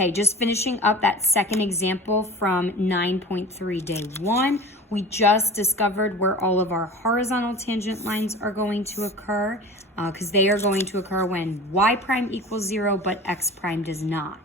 Okay, just finishing up that second example from 9.3 day 1. We just discovered where all of our horizontal tangent lines are going to occur because they are going to occur when y prime equals 0, but x prime does not.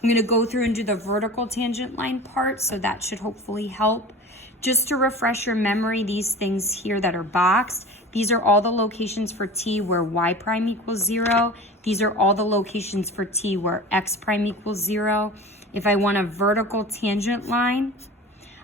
I'm going to go through and do the vertical tangent line part, so that should hopefully help. Just to refresh your memory, these things here that are boxed, these are all the locations for t where y prime equals 0. These are all the locations for t where x prime equals 0. If I want a vertical tangent line,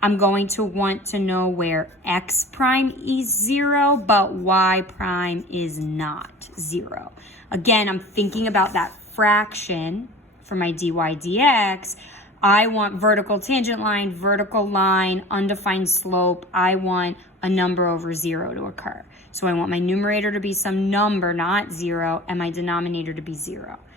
I'm going to want to know where x prime is 0, but y prime is not 0. Again, I'm thinking about that fraction for my dy dx. I want vertical tangent line, vertical line, undefined slope. I want a number over 0 to occur. So I want my numerator to be some number, not 0, and my denominator to be 0.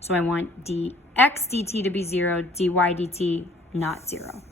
So I want dx dt to be 0, dy dt not 0.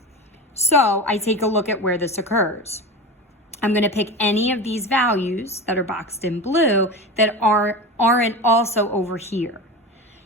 So I take a look at where this occurs. I'm going to pick any of these values that are boxed in blue that aren't also over here.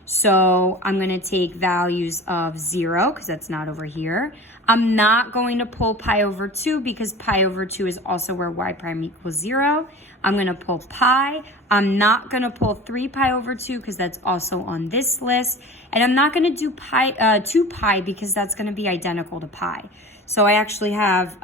So I'm going to take values of 0 because that's not over here. I'm not going to pull pi over 2 because pi over 2 is also where y prime equals 0. I'm going to pull pi. I'm not going to pull 3 pi over 2 because that's also on this list. And I'm not going to do 2 pi because that's going to be identical to pi. So I actually have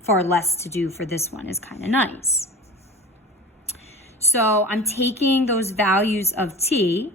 far less to do for this one. Is kind of nice. So I'm taking those values of t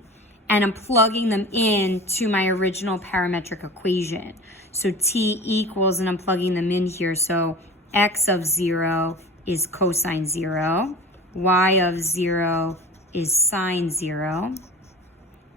and I'm plugging them in to my original parametric equation. So t equals, and I'm plugging them in here. So x of 0 is cosine 0. Y of 0 is sine 0.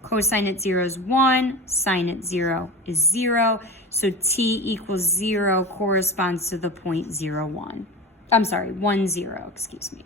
Cosine at 0 is 1. Sine at 0 is 0. So t equals 0 corresponds to the point 0, 1. I'm sorry, 1, 0, excuse me.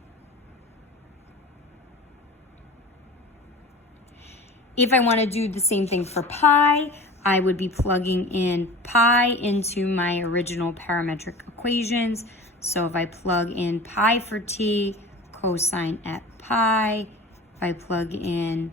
If I want to do the same thing for pi, I would be plugging in pi into my original parametric equations. So if I plug in pi for t, cosine at pi, if I plug in,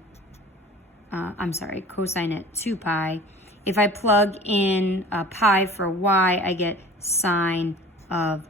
cosine at 2 pi. If I plug in pi for y, I get sine of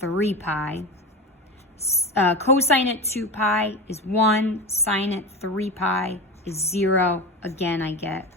3 pi. Cosine at 2 pi is 1, sine at 3 pi is 0. Again, I get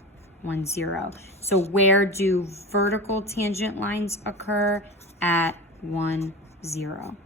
1, 0. So where do vertical tangent lines occur? At 1, 0.